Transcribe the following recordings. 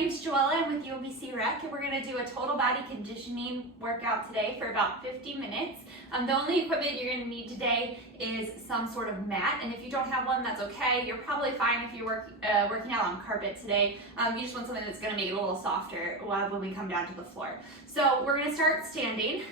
name's Joella. I'm with TBC Rec, and we're going to do a total body conditioning workout today for about 50 minutes. The only equipment you're going to need today is some sort of mat, and if you don't have one, that's okay. You're probably fine if you're working out on carpet today. You just want something that's going to make it a little softer when we come down to the floor. So we're going to start standing.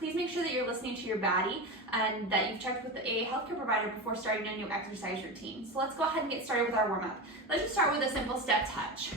Please make sure that you're listening to your body and that you've checked with a healthcare provider before starting a new exercise routine. So let's go ahead and get started with our warm-up. Let's just start with a simple step touch.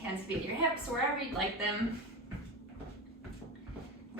Hands be at your hips, wherever you'd like them.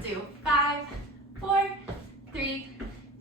Do 5, 4, 3,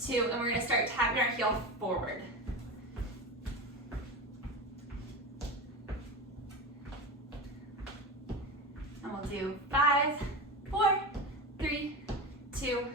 2, and we're going to start tapping our heel forward. And we'll do 5, 4, 3, 2,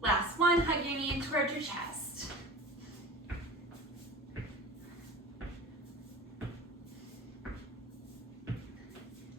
last one. Hug your knee in towards your chest.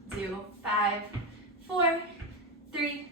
Do 5, 4, 3,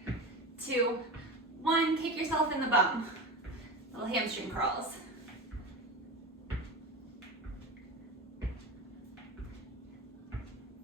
2, 1. Kick yourself in the bum. Little hamstring curls.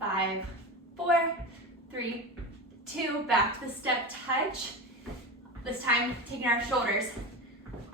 5, 4, 3, 2. Back to the step touch. This time, taking our shoulders,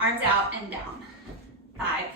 arms out and down. 5,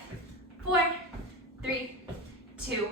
4, 3, 2,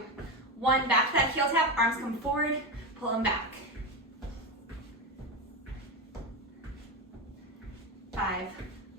1. Back to that heel tap. Arms come forward. Pull them back. 5,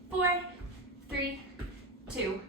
4, 3, 2,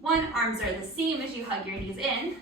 1. Arms are the same as you hug your knees in.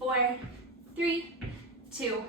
4, 3, 2,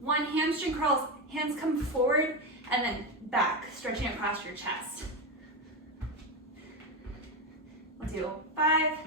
1. Hamstring curls. Hands come forward and then back, stretching across your chest. We'll do 5,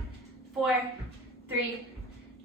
4, 3,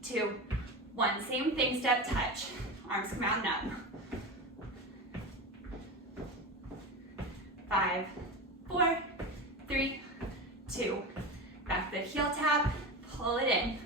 2, 1. Same thing, step touch. Arms come out and up. 5, 4, 3, 2. Back to the heel tap, pull it in.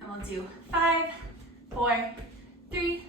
And we'll do 5, 4, 3,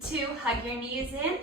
2. Hug your knees in.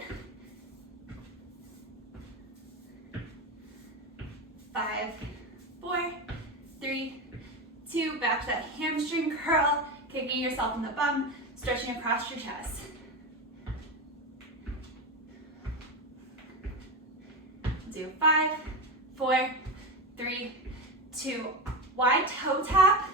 5, 4, 3, 2. Back to that hamstring curl, kicking yourself in the bum, stretching across your chest. Do 5, 4, 3, 2. Wide toe tap.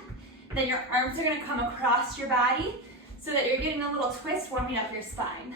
Then your arms are going to come across your body so that you're getting a little twist, warming up your spine.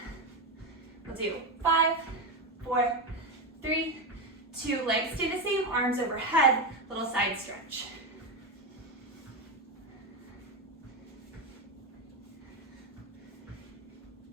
We'll do 5, 4, 3, 2. Legs stay the same, arms overhead, little side stretch.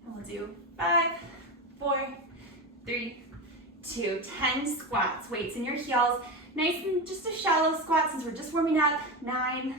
And we'll do 5, 4, 3, 2. 10 squats. Weights in your heels. Nice and just a shallow squat since we're just warming up. 9,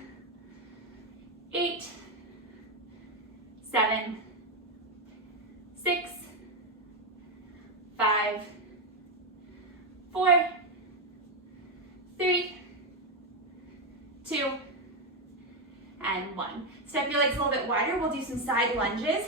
8, 7, 6, 5, 4, 3, 2, and 1. Step your legs a little bit wider. We'll do some side lunges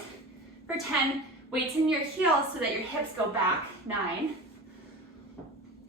for 10. Weights in your heels so that your hips go back. 9,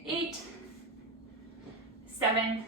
8, 7,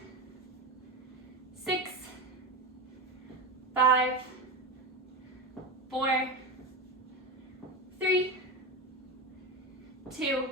6, 5, 4, 3, 2,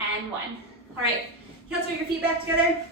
and 1. All right, heel toe your feet back together.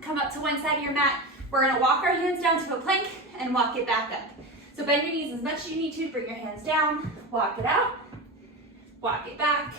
Come up to one side of your mat. We're gonna walk our hands down to a plank and walk it back up. So bend your knees as much as you need to, bring your hands down, walk it out, walk it back,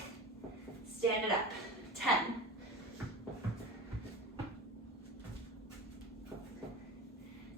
stand it up. 10.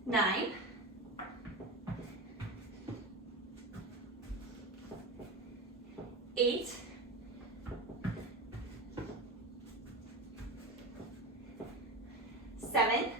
9. 8. 7.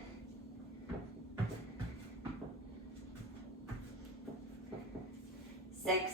6.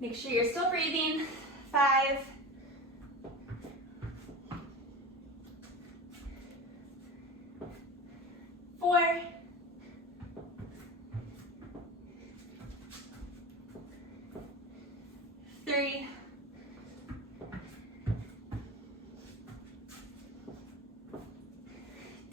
Make sure you're still breathing. 5. 4.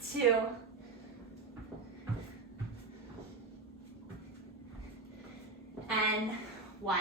2, and 1.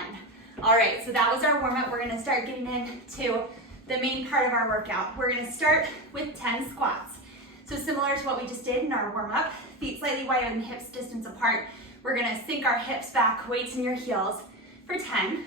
All right, so that was our warm-up. We're gonna start getting into the main part of our workout. We're gonna start with 10 squats. So similar to what we just did in our warm-up, feet slightly wider than hips distance apart. We're gonna sink our hips back, weights in your heels for 10,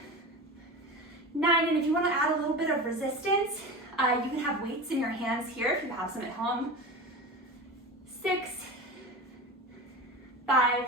9, and if you wanna add a little bit of resistance, you can have weights in your hands here if you have some at home. 6, 5,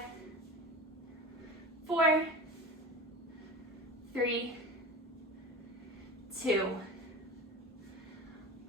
4, 3, 2,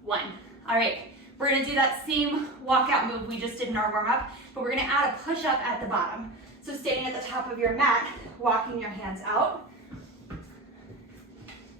1. All right, we're gonna do that same walkout move we just did in our warm-up, but we're gonna add a push-up at the bottom. So standing at the top of your mat, walking your hands out,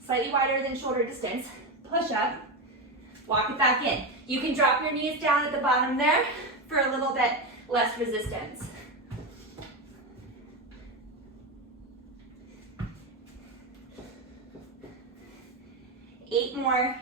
slightly wider than shoulder distance, push up, walk it back in. You can drop your knees down at the bottom there for a little bit less resistance. Eight more.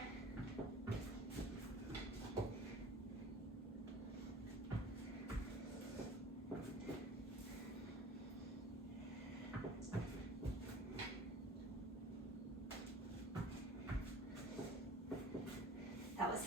That was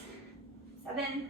7.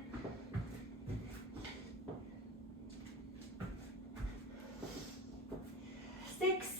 6.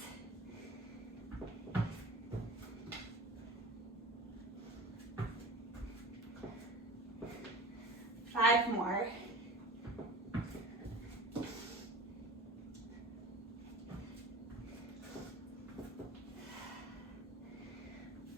5 more.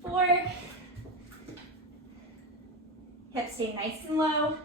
4. Hips stay nice and low.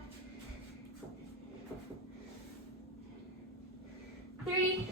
3.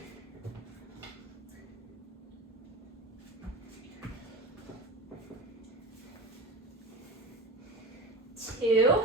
2.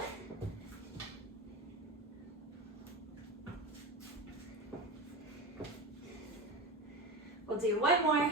We'll do one more.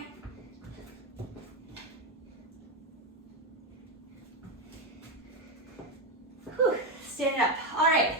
Whew, stand up. All right,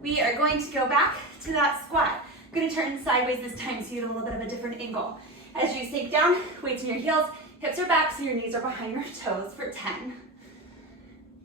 we are going to go back to that squat. I'm gonna turn sideways this time so you get a little bit of a different angle. As you sink down, weights in your heels, hips are back so your knees are behind your toes for 10,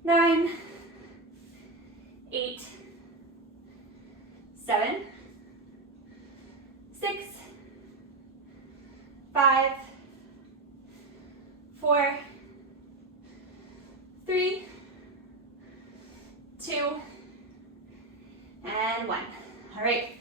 9, 8, 7, 6, 5, 4, 3, 2, and 1. All right,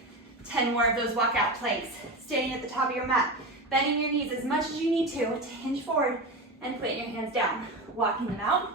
10 more of those walkout planks. Standing at the top of your mat, bending your knees as much as you need to hinge forward and putting your hands down. Walking them out,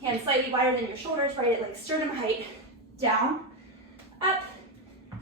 hands slightly wider than your shoulders, right at like sternum height. Down, up,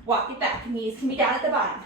walk it back. Knees can be down at the bottom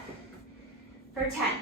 for 10.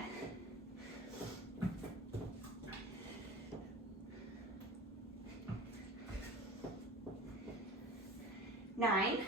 9,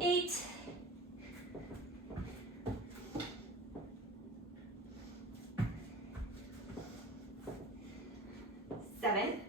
8, 7,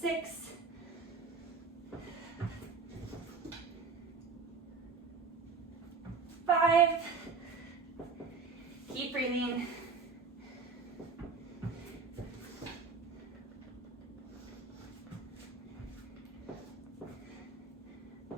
6, 5, keep breathing,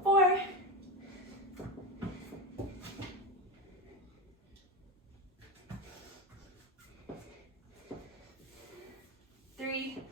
4, 3,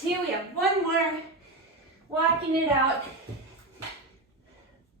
2, we have one more, walking it out,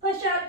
push up,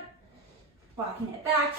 walking it back,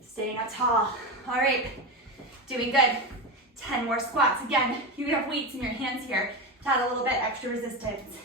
staying up tall. All right, doing good. 10 more squats. Again, you can have weights in your hands here to add a little bit extra resistance.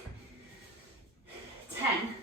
10,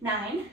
9,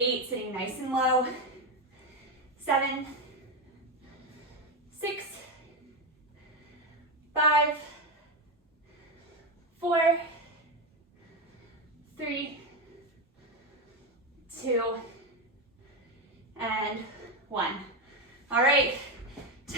8, sitting nice and low, 7,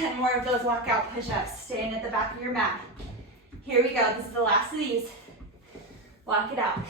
10 more of those walkout push-ups, staying at the back of your mat. Here we go, this is the last of these. Walk it out.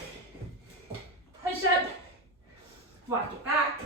Push up, walk it back,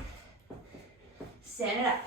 stand it up.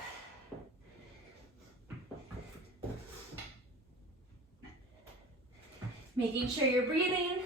Making sure you're breathing.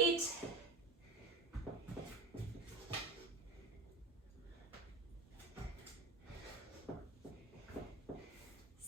Eight.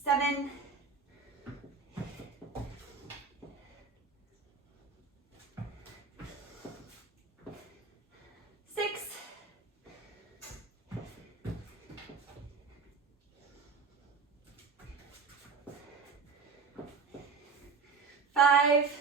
7. 6. 5.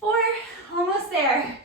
4. Almost there.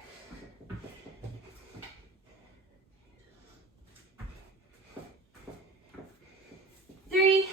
3.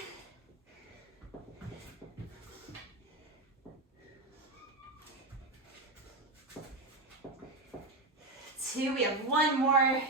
2. We have one more.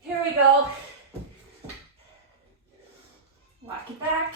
Here we go. Walk it back.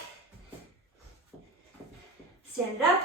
Stand it up.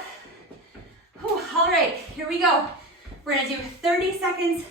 Whew, all right, here we go. We're gonna do 30 seconds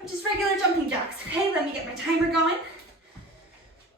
of just regular jumping jacks, okay? Let me get my timer going.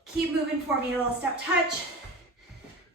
Keep moving for me, a little step touch.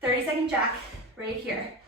30-second jack right here.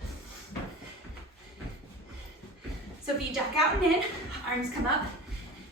So if you jack out and in, arms come up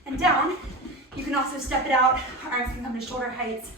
and down. You can also step it out, arms can come to shoulder heights,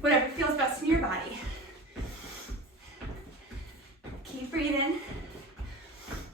whatever feels best in your body. Keep breathing.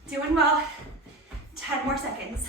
Doing well. 10 more seconds.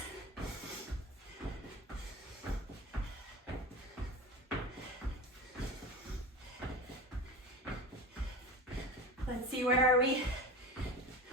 Let's see, where are we?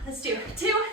Let's do 2,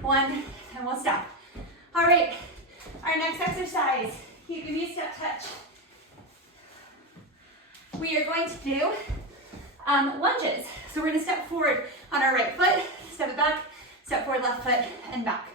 1, and we'll stop. All right, our next exercise, you give me a step touch. We are going to do lunges. So we're gonna step forward on our right foot, step it back, step forward, left foot, and back.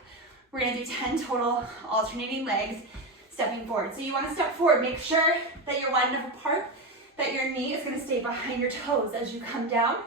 We're gonna do 10 total, alternating legs, stepping forward. So you wanna step forward, make sure that you're wide enough apart, that your knee is gonna stay behind your toes as you come down.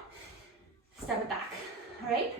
Step it back, all right?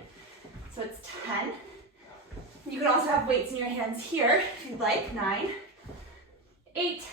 So it's 10. You can also have weights in your hands here if you'd like. 9, 8,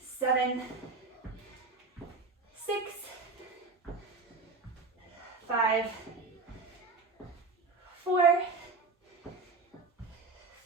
7, 6, 5, 4,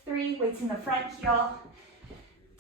3, weights in the front heel,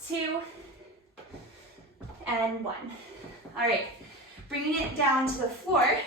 2, and 1. All right, bringing it down to the floor.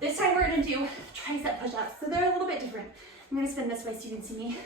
This time we're gonna do tricep push-ups. So they're a little bit different. I'm gonna spin this way so you can see me.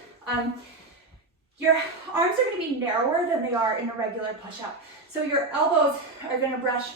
Your arms are gonna be narrower than they are in a regular push-up. So your elbows are gonna brush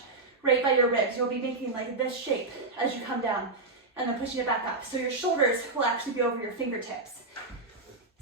right by your ribs. You'll be making like this shape as you come down and then pushing it back up. So your shoulders will actually be over your fingertips.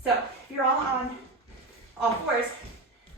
So if you're all on all fours,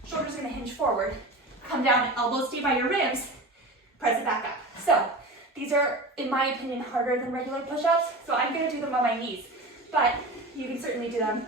shoulders gonna hinge forward, come down, elbows stay by your ribs, press it back up. So these are, in my opinion, harder than regular push-ups, so I'm gonna do them on my knees, but you can certainly do them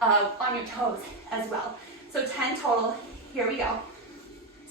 on your toes as well. So 10 total, here we go.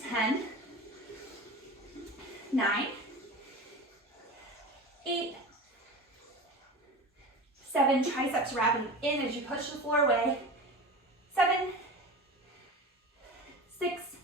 10, 9, 8, 7, triceps wrapping in as you push the floor away. 7, 6,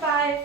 5,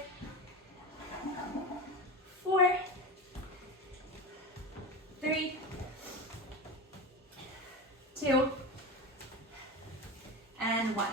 4, 3, 2, and 1.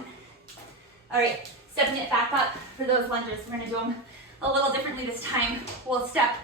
All right, stepping it back up for those lunges. We're gonna do them a little differently this time. We'll step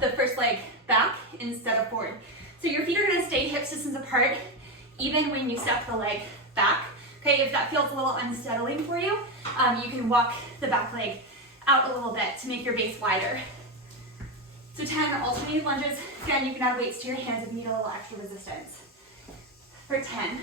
the first leg back instead of forward. So your feet are gonna stay hip distance apart even when you step the leg back. Okay, if that feels a little unsettling for you, you can walk the back leg out a little bit to make your base wider. So 10 alternating lunges. Again, you can add weights to your hands if you need a little extra resistance. For 10,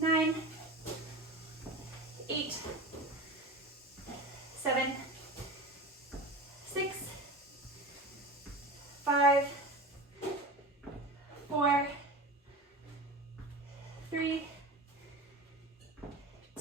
9, 8, 7,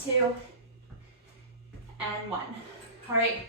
2, and 1. All right,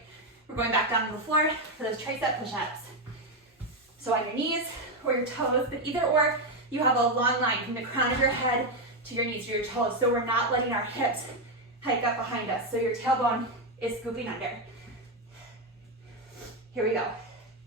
we're going back down to the floor for those tricep push-ups. So on your knees or your toes, but either or, you have a long line from the crown of your head to your knees or your toes. So we're not letting our hips hike up behind us. So your tailbone is scooping under. Here we go.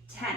10,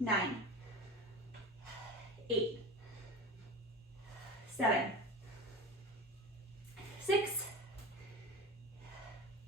9, 8, 7, 6,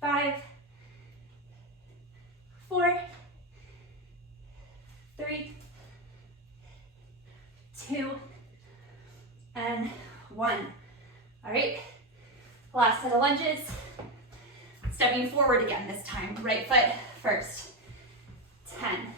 5, 4, 3, 2, and 1. All right, last set of lunges. Stepping forward again this time. Right foot first. 10,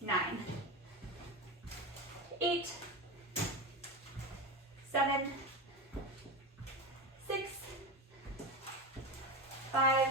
9, 8, 7, 6, 5,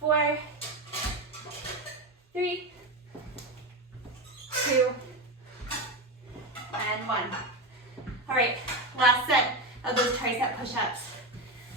4, 3, 2, and 1. All right, last set of those tricep push-ups.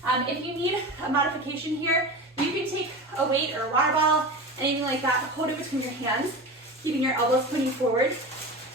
If you need a modification here, you can take a weight or a water bottle, anything like that, hold it between your hands, keeping your elbows pointing forward.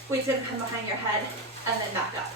Weight's gonna come behind your head and then back up.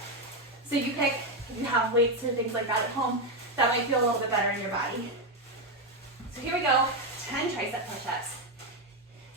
So you pick, if you have weights or things like that at home, that might feel a little bit better in your body. So here we go, 10 tricep push-ups.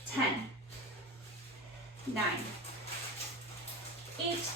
10, 9, 8,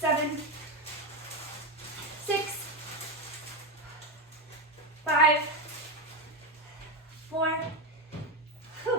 7, 6, 5, 4,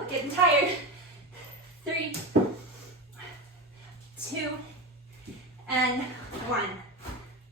getting tired, 3, 2, and 1.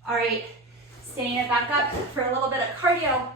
All right, standing it back up for a little bit of cardio.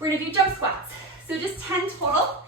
We're gonna do jump squats. So just 10 total.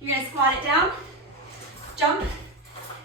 You're gonna squat it down, jump,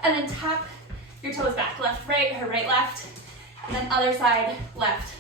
and then tap your toes back, left, right, or right, left, and then other side, left,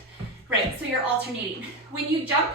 right. So you're alternating. When you jump,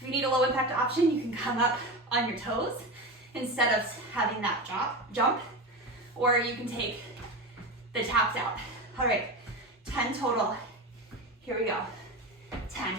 if you need a low impact option, you can come up on your toes instead of having that jump, or you can take the taps out. All right, 10 total. Here we go. 10,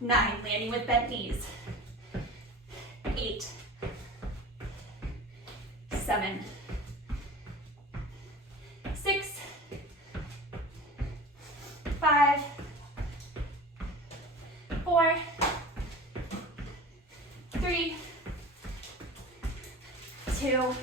9, landing with bent knees. 8, 7, 6, 5, 4, 3, 2,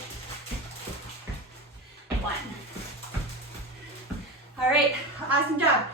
1. All right, awesome job.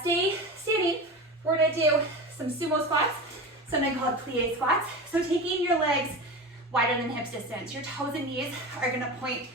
Stay standing. We're gonna do some sumo squats, something called plie squats. So taking your legs wider than hips distance, your toes and knees are gonna point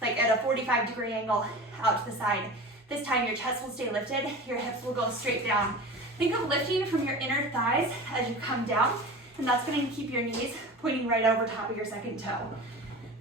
like at a 45-degree angle out to the side. This time your chest will stay lifted, your hips will go straight down. Think of lifting from your inner thighs as you come down, and that's gonna keep your knees pointing right over top of your second toe.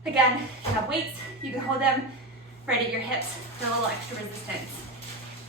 Again, if you have weights, you can hold them right at your hips for a little extra resistance.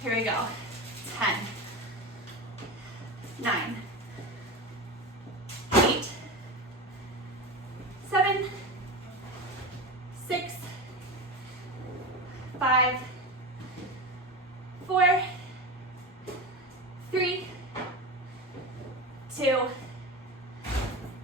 Here we go. 10, 9, 8, 7, 6, 5, 4, 3, 2,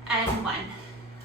and 1.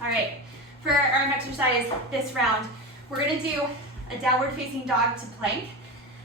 All right, for our arm exercise this round, we're gonna do a downward facing dog to plank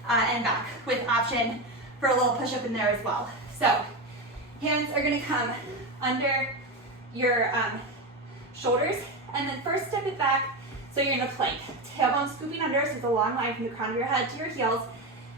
and back with option for a little push-up in there as well. So hands are gonna come under your shoulders, and then first step it back, so you're gonna plank. Tailbone scooping under, so it's a long line from the crown of your head to your heels,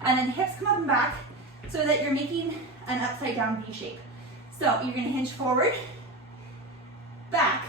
and then hips come up and back so that you're making an upside down V shape. So you're gonna hinge forward, back.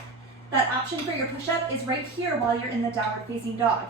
That option for your push-up is right here while you're in the downward facing dog.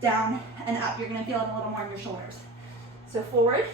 Down and up, you're gonna feel it a little more in your shoulders. So forward,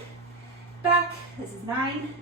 back, this is 9.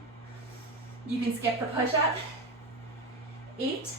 You can skip the push-up. 8,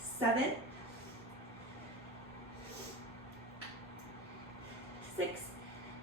7, 6,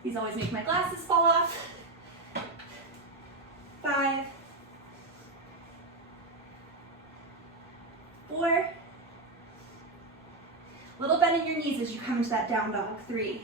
these always make my glasses fall off. 5, 4, little bend in your knees as you come into that down dog. 3,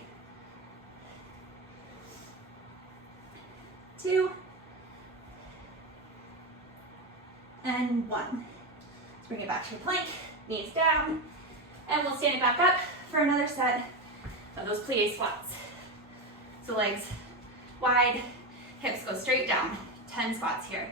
2, and 1. Let's bring it back to your plank, knees down, and we'll stand it back up for another set of those plie squats. So legs wide, hips go straight down. 10 squats here.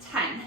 10,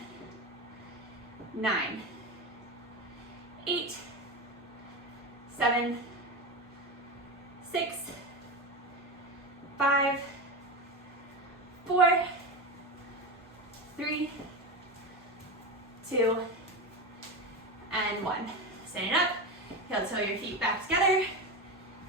9, 8, 7, 6, 5, 4, 3, 2, and 1. Stand up, heel toe your feet back together.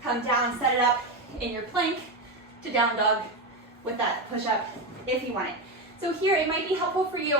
Come down, set it up in your plank to down dog with that push up if you want it. So here it might be helpful for you,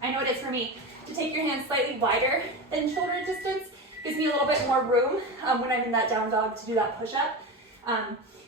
I know it is for me, to take your hands slightly wider than shoulder distance. Gives me a little bit more room when I'm in that down dog to do that push up.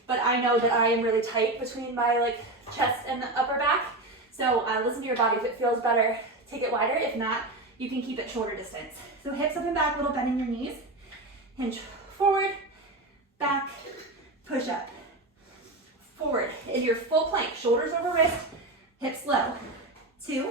But I know that I am really tight between my chest and the upper back. So listen to your body. If it feels better, take it wider. If not, you can keep it shoulder distance. So hips up and back, little bend in your knees. Hinge forward, back, push up. Forward in your full plank, shoulders over wrist, hips low. 2.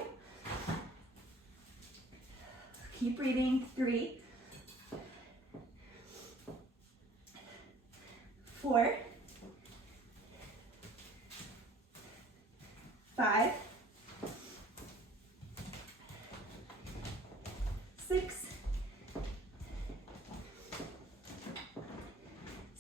Keep breathing. 3, 4, 5, 6,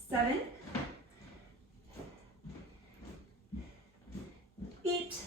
7, 8,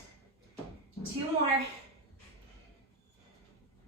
2 more,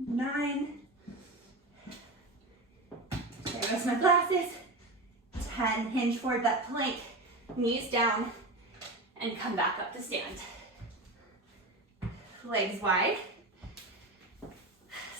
9, there goes my glasses, 10, hinge forward that plank, knees down, and come back up to stand. Legs wide,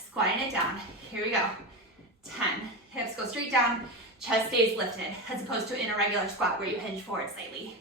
squatting it down, here we go, 10, hips go straight down, chest stays lifted, as opposed to in a regular squat where you hinge forward slightly.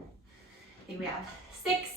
I think we have 6,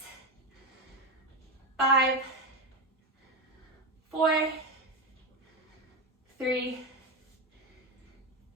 5, 4, 3,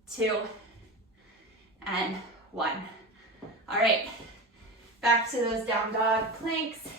2, and 1. All right, back to those down dog planks.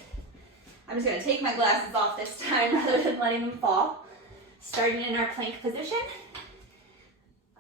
I'm just gonna take my glasses off this time rather than letting them fall. Starting in our plank position,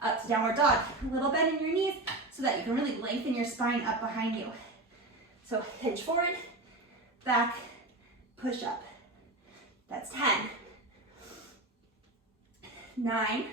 up to downward dog. A little bend in your knees so that you can really lengthen your spine up behind you. So hinge forward, back, push up. That's 10, 9,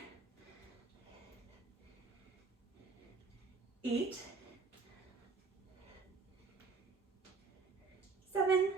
8, 7,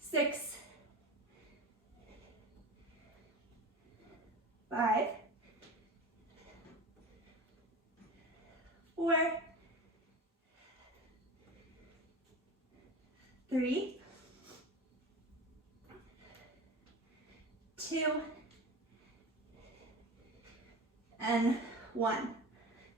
6, 5, 4, 3, 2, and 1.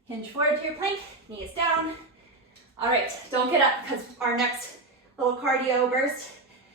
Hinge forward to your plank, knees down. All right, don't get up because our next little cardio burst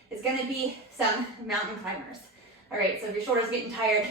is gonna be some mountain climbers. All right, so if your shoulder's getting tired,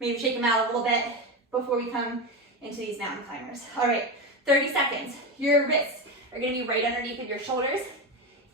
maybe shake them out a little bit before we come into these mountain climbers. All right, 30 seconds. Your wrists are gonna be right underneath of your shoulders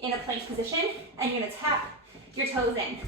in a plank position, and you're gonna tap your toes in.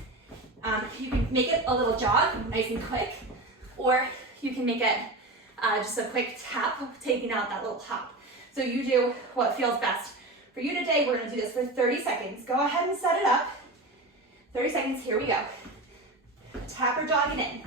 You can make it a little jog, nice and quick, or you can make it just a quick tap, taking out that little hop. So you do what feels best for you today. We're gonna do this for 30 seconds. Go ahead and set it up. 30 seconds, here we go. Tap or jogging in.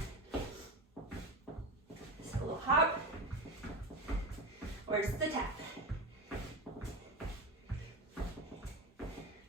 So a little hop, or just the tap.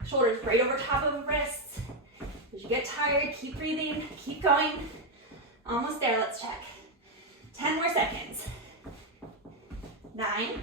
Shoulders right over top of the wrists. As you get tired, keep breathing, keep going. Almost there, let's check. 10 more seconds. 9,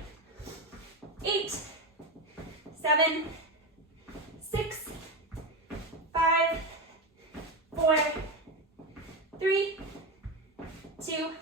8, 7, 6, 5, 4, 3, 2,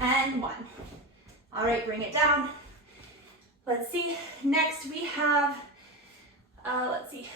and 1. All right, bring it down. Let's see, next we have, let's see,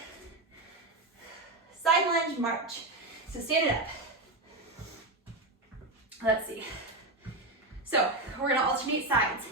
side lunge march. So stand it up. Let's see. So we're gonna alternate sides.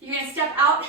You're gonna step out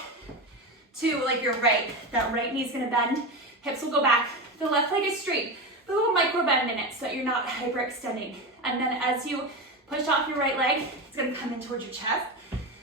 to like your right. That right knee's gonna bend, hips will go back. The left leg is straight, but a little micro bend in it so that you're not hyperextending. And then as you push off your right leg, it's gonna come in towards your chest.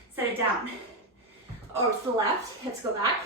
Set it down. Over to the left, hips go back,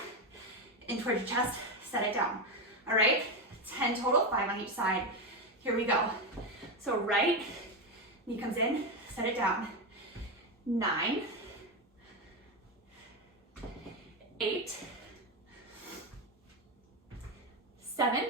in towards your chest, set it down. All right, 10 total, 5 on each side. Here we go. So right, knee comes in, set it down. 9, 8, 7,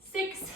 6,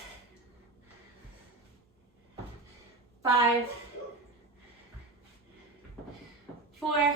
5, 4,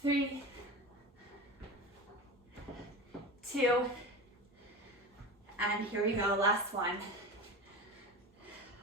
3, 2, and here we go, last one.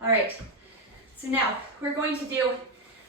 All right, so now we're going to do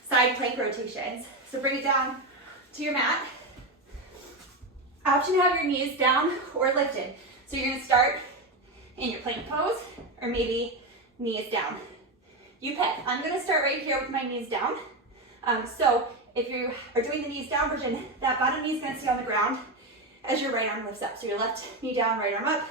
side plank rotations. So bring it down to your mat. Option to have your knees down or lifted. So you're gonna start in your plank pose, or maybe knees down. You pick. I'm gonna start right here with my knees down. So if you are doing the knees down version, that bottom knee is gonna stay on the ground as your right arm lifts up. So your left knee down, right arm up,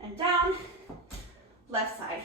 and down, left side.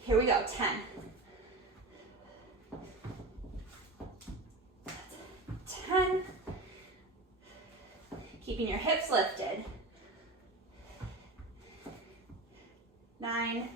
Here we go, 10. 10. Keeping your hips lifted. 9.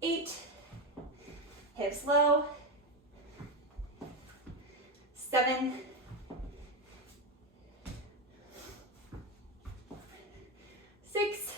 8. Hips low. 7. 6.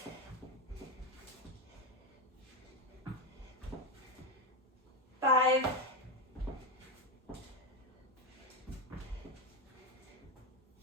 5.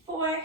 4.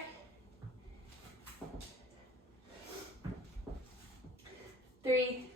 3.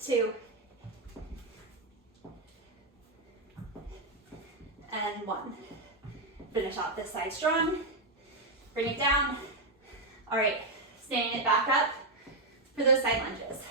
2. And 1. Finish off this side strong. Bring it down. All right, standing it back up for those side lunges.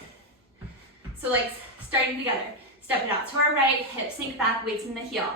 So legs starting together. Step it out to our right, hips sink back, weights in the heel.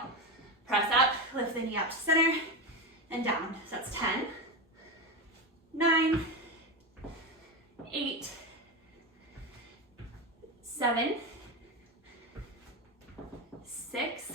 Press up, lift the knee up to center, and down. So that's 10, 9, 8, 7, 6,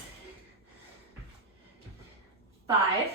5,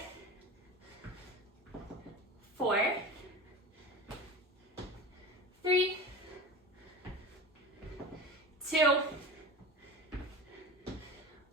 4, 3, 2,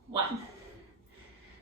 1.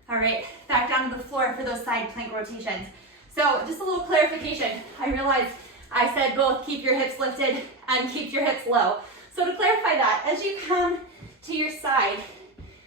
All right, back down to the floor for those side plank rotations. So just a little clarification. I realized I said both keep your hips lifted and keep your hips low. So to clarify that, as you come to your side,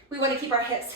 we want to keep our hips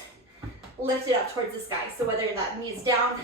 lifted up towards the sky. So whether that knee is down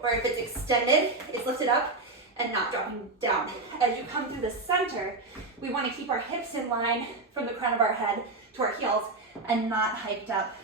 or if it's extended, it's lifted up and not dropping down. As you come through the center, we want to keep our hips in line from the crown of our head to our heels and not hiked up,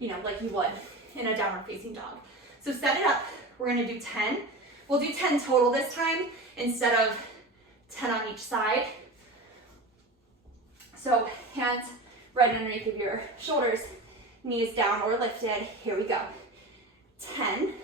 you know, like you would in a downward facing dog. So set it up. We're going to do 10. We'll do 10 total this time instead of 10 on each side. So hands right underneath of your shoulders, knees down or lifted. Here we go. 10,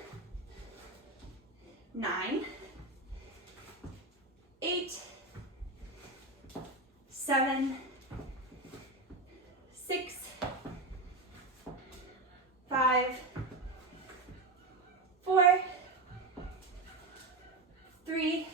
9, 8, 7, 6, 5, 4, 3,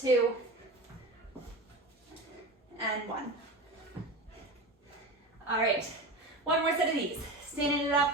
2, and 1. All right, one more set of these. Standing it up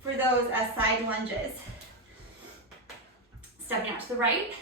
for those as side lunges. Stepping out to the right,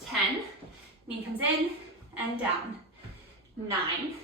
10, knee comes in and down, 9,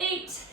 8,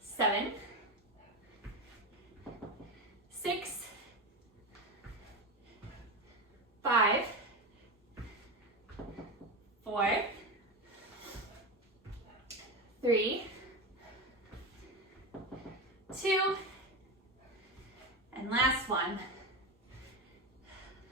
7, 6, 5, 4, 3, And last one.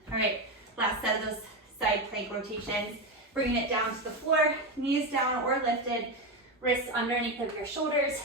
All right, last set of those side plank rotations. Bringing it down to the floor, knees down or lifted, wrists underneath of your shoulders,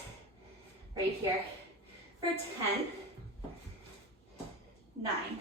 right here for 10, 9,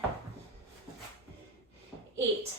8,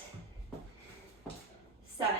7,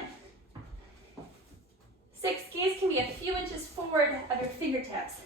6. Gaze can be a few inches forward of your fingertips.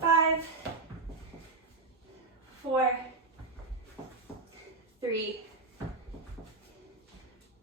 5, 4, 3,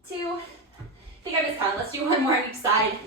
2. I think I missed counting. Let's do one more on each side.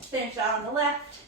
Finish that on the left.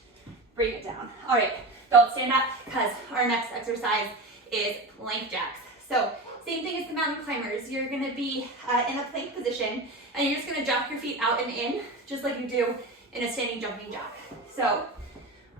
Bring it down. All right, don't stand up because our next exercise is plank jacks. So same thing as the mountain climbers. You're going to be in a plank position, and you're just going to drop your feet out and in, just like you do in a standing jumping jack. So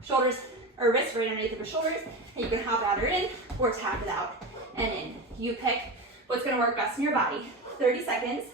shoulders or wrists right underneath of your shoulders, and you can hop out or in, or tap it out and in. You pick what's going to work best in your body. 30 seconds.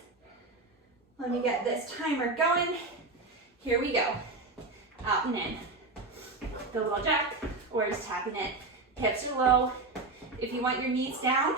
Let me get this timer going. Here we go. Out and in. The little jack, or just tapping it. Hips are low. If you want your knees down,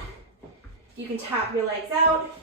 you can tap your legs out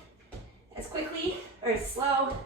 as quickly or as slow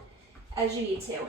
as you need to.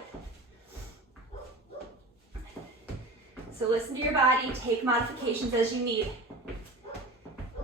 So listen to your body, take modifications as you need.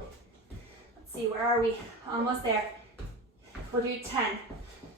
Let's see, where are we? Almost there. We'll do 10,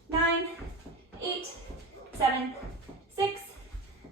9, 8, 7, 6,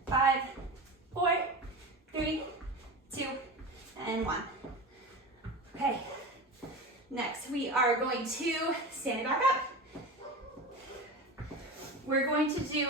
5, 4, 3, 2, and 1. Okay, next we are going to stand back up. We're going to do,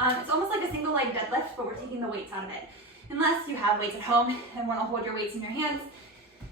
it's almost like a single leg deadlift, but we're taking the weights out of it. Unless you have weights at home and want to hold your weights in your hands,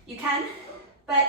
you can, but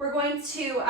we're going to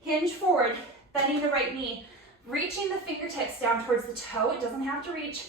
hinge forward, bending the right knee, reaching the fingertips down towards the toe. It doesn't have to reach,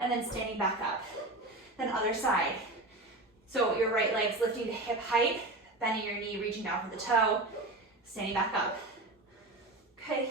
and then standing back up. Then other side. So your right leg's lifting to hip height, bending your knee, reaching down for the toe, standing back up. Okay,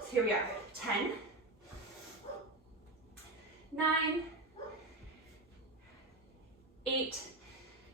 so here we are. 10, 9, 8.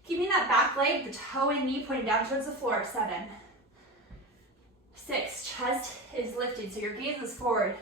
Keeping that back leg, the toe and knee pointing down towards the floor. 7, 6. Chest is lifted, so your gaze is forward.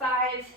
5,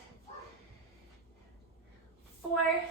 4,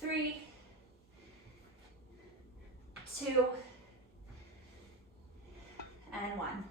3, 2, and 1.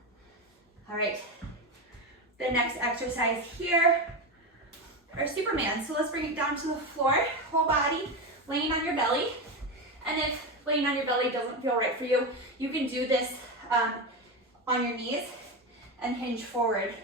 All right. The next exercise here are Superman. So let's bring it down to the floor, whole body, laying on your belly. And if laying on your belly doesn't feel right for you, you can do this on your knees and hinge forward.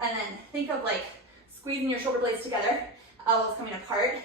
And then think of like squeezing your shoulder blades together, elbows coming apart,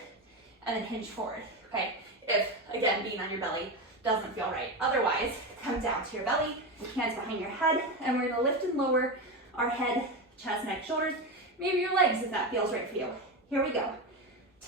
and then hinge forward, okay? If, again, being on your belly doesn't feel right. Otherwise, come down to your belly, hands behind your head, and we're gonna lift and lower our head, chest, neck, shoulders, maybe your legs if that feels right for you. Here we go.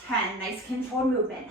10, nice controlled movement.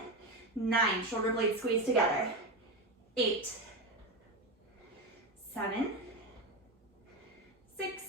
9, shoulder blades squeeze together. 8, 7, 6,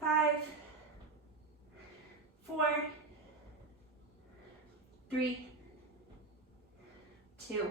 5, 4, 3, 2,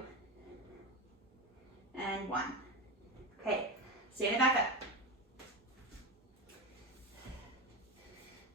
and 1. Okay, stand it back up.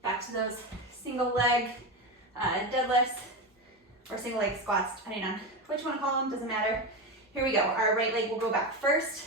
Back to those single leg deadlifts or single leg squats, depending on which one to call them, doesn't matter. Here we go. Our right leg will go back first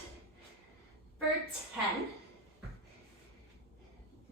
for 10,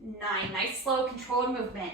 9, nice slow controlled movement.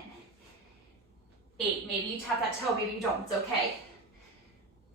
8, maybe you tap that toe, maybe you don't, it's okay.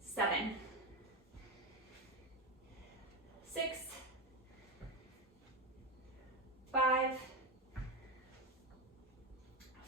7, 6, 5,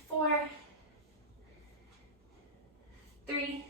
4, 3,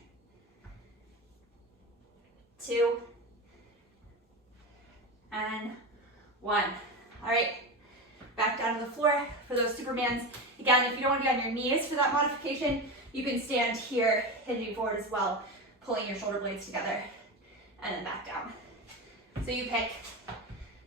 2, and 1. All right, back down to the floor for those Supermans. Again, if you don't want to be on your knees for that modification, you can stand here, hinging forward as well, pulling your shoulder blades together, and then back down. So you pick,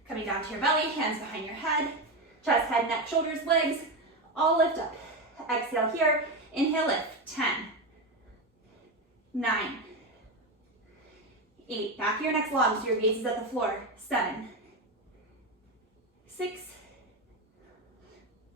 coming down to your belly, hands behind your head, chest, head, neck, shoulders, legs, all lift up. Exhale here, inhale, lift. 10, 9, 8, back to your next log, so your gaze is at the floor. 7, 6,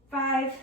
5,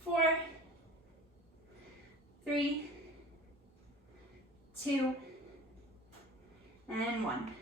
4, 3, 2, and 1.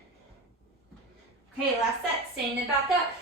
Okay, last set, stand it back up.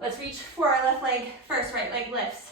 Let's reach for our left leg first, right leg lifts.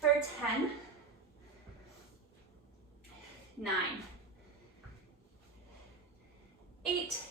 For 10, 9, 8,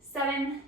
7,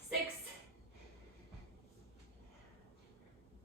6,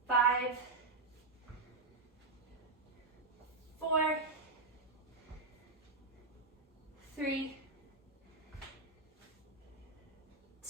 5, 4, 3,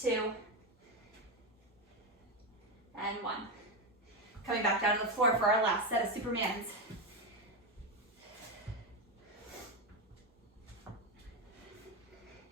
2, and 1. Coming back down to the floor for our last set of Supermans.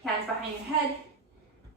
Hands behind your head.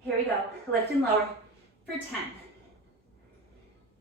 Here we go. Lift and lower for 10,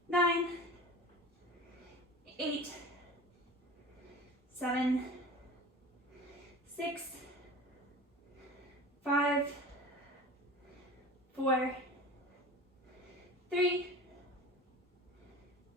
9, 8, 7, 6, 5, 4, 3,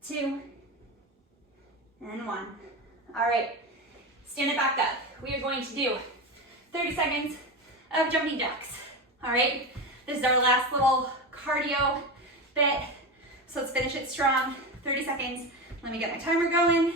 2, and 1. All right, stand it back up. We are going to do 30 seconds of jumping jacks. All right, this is our last little cardio bit, so let's finish it strong. 30 seconds. Let me get my timer going.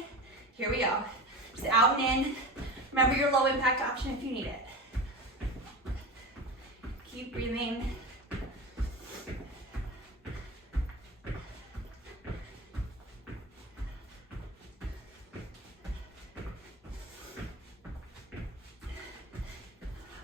Here we go. Just out and in. Remember your low impact option if you need it. Keep breathing.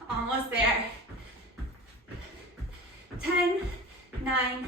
Almost there. 10, 9,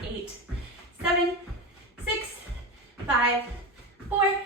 8, 7, 6, 5, 4,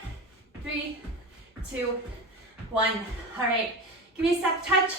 3, 2, 1. All right, give me a step touch,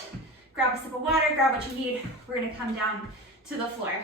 grab a sip of water, grab what you need. We're gonna come down to the floor.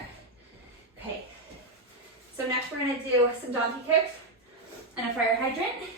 Okay, so next we're gonna do some donkey kicks and a fire hydrant.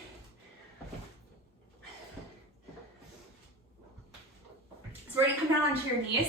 So we're gonna come down onto your knees.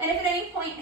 And if at any point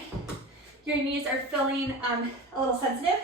your knees are feeling a little sensitive,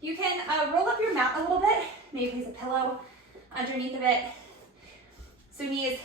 you can roll up your mat a little bit, maybe place a pillow underneath of it. So knees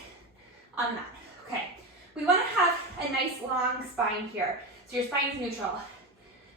on the mat. Okay, we wanna have a nice long spine here. So your spine is neutral.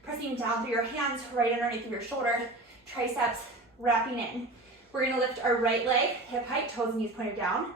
Pressing down through your hands right underneath of your shoulder, triceps wrapping in. We're gonna lift our right leg, hip height, toes and knees pointed down.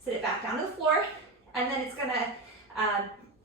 Sit it back down to the floor, and then it's gonna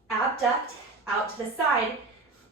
abduct out to the side,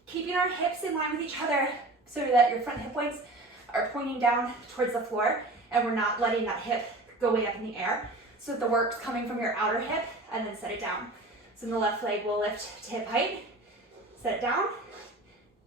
keeping our hips in line with each other so that your front hip points are pointing down towards the floor, and we're not letting that hip go way up in the air. So that the work's coming from your outer hip, and then set it down. So the left leg will lift to hip height, set it down,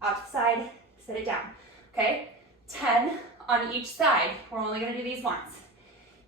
out to the side, set it down. Okay, 10 on each side. We're only gonna do these once.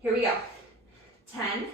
Here we go. 10,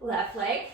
left leg,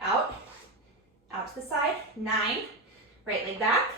out, out to the side. 9, right leg back,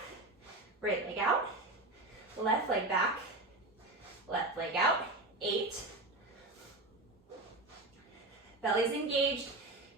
right leg out, left leg back, left leg out. 8, belly's engaged,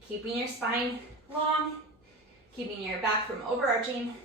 keeping your spine long, keeping your back from overarching.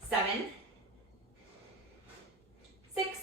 7, 6,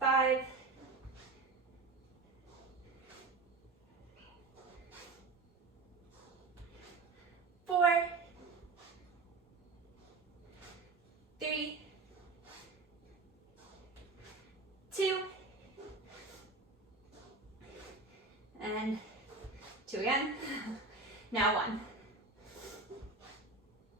5, 4, 3, 2, and 2 again. Now 1.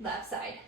Left side.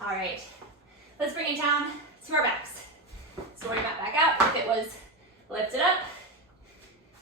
All right, let's bring it down to our backs. So we're gonna back out. If it was lifted up,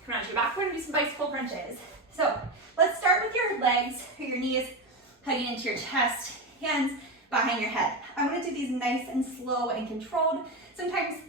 come onto your back. We're gonna do some bicycle crunches. So let's start with your legs or your knees hugging into your chest, hands behind your head. I want to do these nice and slow and controlled. Sometimes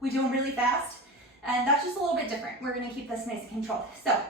we do them really fast, and that's just a little bit different. We're gonna keep this nice and controlled. So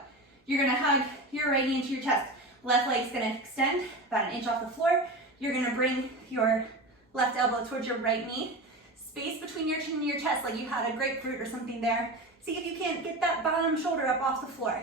you're gonna hug your right knee into your chest, Left leg's gonna extend about 1 inch off the floor. You're gonna bring your left elbow towards your right knee. Space between your chin and your chest, like you had a grapefruit or something there. See if you can't get that bottom shoulder up off the floor.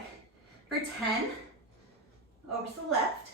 For 10, over to the left.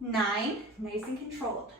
9, nice and controlled.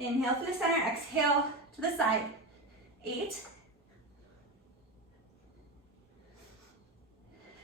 Inhale through the center, exhale to the side. 8,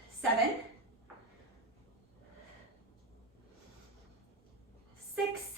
7, 6,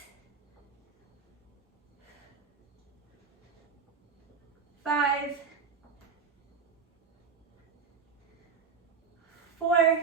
5, 4,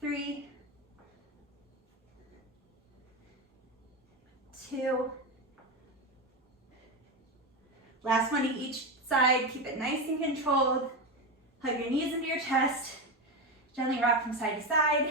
3, 2. Last one to each side. Keep it nice and controlled. Hug your knees into your chest. Gently rock from side to side.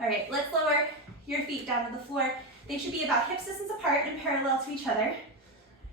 All right, let's lower your feet down to the floor. They should be about hip distance apart and parallel to each other.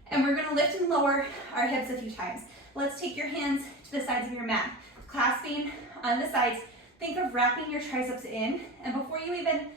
And we're gonna lift and lower our hips a few times. Let's take your hands to the sides of your mat. Clasping on the sides. Think of wrapping your triceps in, and before you even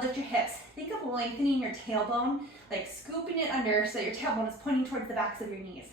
lift your hips, think of lengthening your tailbone, like scooping it under so your tailbone is pointing towards the backs of your knees.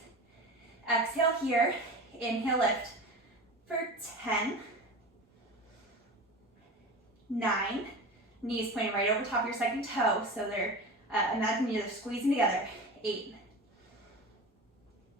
Exhale here, inhale, lift for 10, 9, knees pointing right over top of your second toe, so they're, imagine you're squeezing together. 8,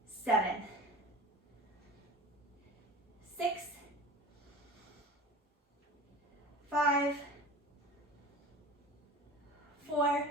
7, 6, 5, 4,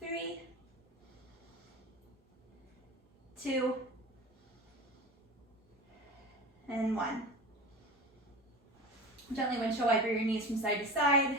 3, 2, and 1. Gently windshield wiper your knees from side to side.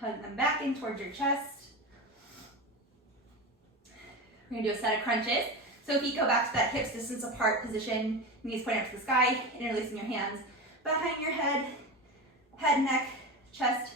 Hug them back in towards your chest. We're gonna do a set of crunches. So feet go back to that hips distance apart position, knees point up to the sky, interlacing your hands behind your head, neck, chest,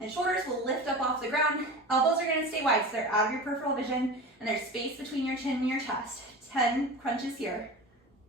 and shoulders will lift up off the ground. Elbows are gonna stay wide so they're out of your peripheral vision, and there's space between your chin and your chest. 10 crunches here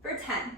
for 10,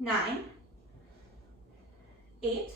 9, 8,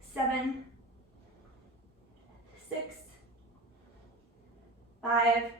7, 6, 5,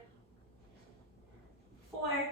4,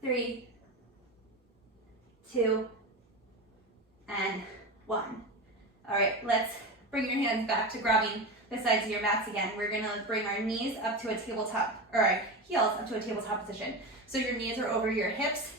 3, 2, and 1. All right, let's bring your hands back to grabbing the sides of your mats again. We're gonna bring our knees up to a tabletop, or our heels up to a tabletop position. So your knees are over your hips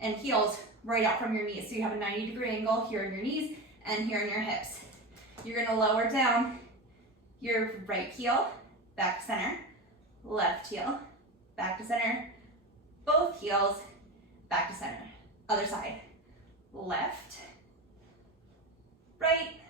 and heels right out from your knees. So you have a 90-degree angle here in your knees and here in your hips. You're gonna lower down your right heel, back to center, left heel, back to center, both heels, back to center. Other side, left, right,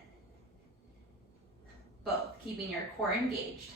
both, keeping your core engaged.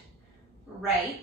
Right,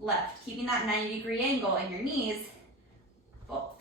left, keeping that 90-degree angle in your knees, both.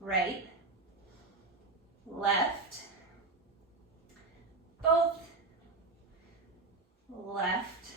Right, left, both, left,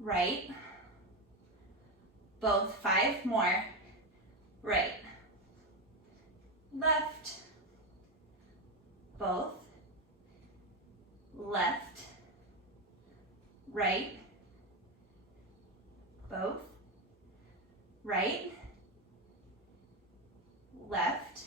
right, both. 5 more. Right, left, both, left, right, both, right, left,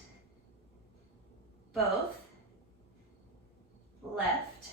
both, left,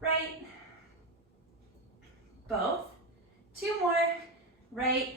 right, both. 2 more. Right,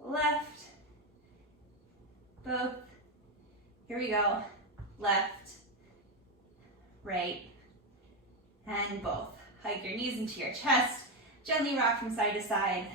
left, both. Here we go. Left, right, and both. Hug your knees into your chest. Gently rock from side to side.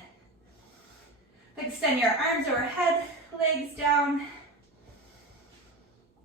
Extend your arms overhead, legs down.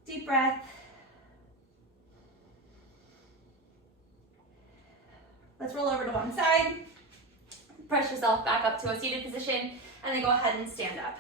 Deep breath. Let's roll over to one side. Press yourself back up to a seated position, and then go ahead and stand up.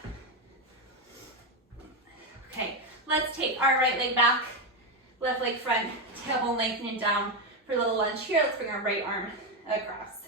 Okay, let's take our right leg back. Left leg front, tailbone lengthening down for a little lunge here. Let's bring our right arm across.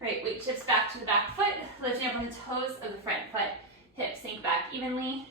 Right, weight shifts back to the back foot, lifting up on the toes of the front foot. Hips sink back evenly.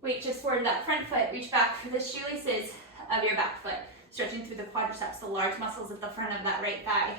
Weight shifts forward to that front foot. Reach back for the shoelaces of your back foot, stretching through the quadriceps, the large muscles at the front of that right thigh.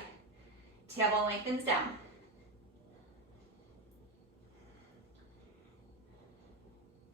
Tailbone lengthens down.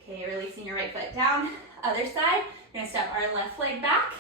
Okay, releasing your right foot down. Other side, we're gonna step our left leg back,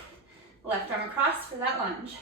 left arm across for that lunge.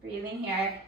Breathing here.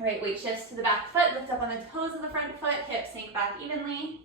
All right, weight shifts to the back foot, lift up on the toes of the front foot, hips sink back evenly.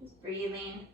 Just breathing.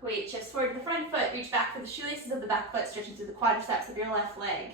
Weight shifts forward to the front foot, reach back for the shoelaces of the back foot, stretching through the quadriceps of your left leg.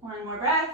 One more breath.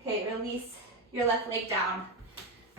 Okay, release your left leg down.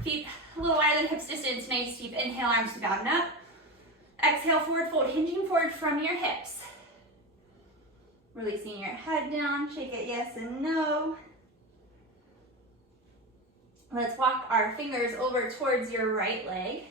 Feet a little wider than hips distance, nice deep inhale, arms to down and up. Exhale, forward fold, hinging forward from your hips. Releasing your head down, shake it yes and no. Let's walk our fingers over towards your right leg.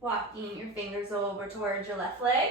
Walking your fingers over towards your left leg.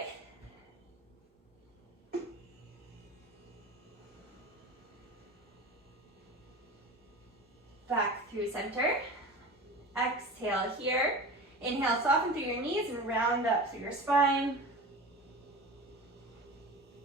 Back through center. Exhale here. Inhale, soften through your knees and round up through your spine.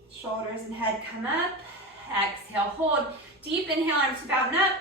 Shoulders and head come up. Exhale, hold. Deep inhale, arms to bound up.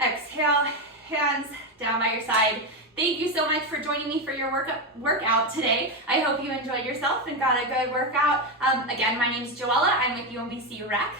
Exhale, hands down by your side. Thank you so much for joining me for your workout today. I hope you enjoyed yourself and got a good workout. Again, my name is Joella. I'm with UMBC Rec.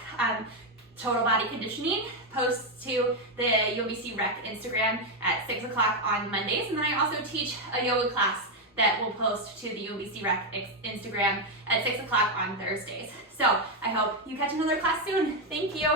Total Body Conditioning. Posts to the UMBC Rec Instagram at 6 o'clock on Mondays. And then I also teach a yoga class that will post to the UMBC Rec Instagram at 6 o'clock on Thursdays. So I hope you catch another class soon. Thank you.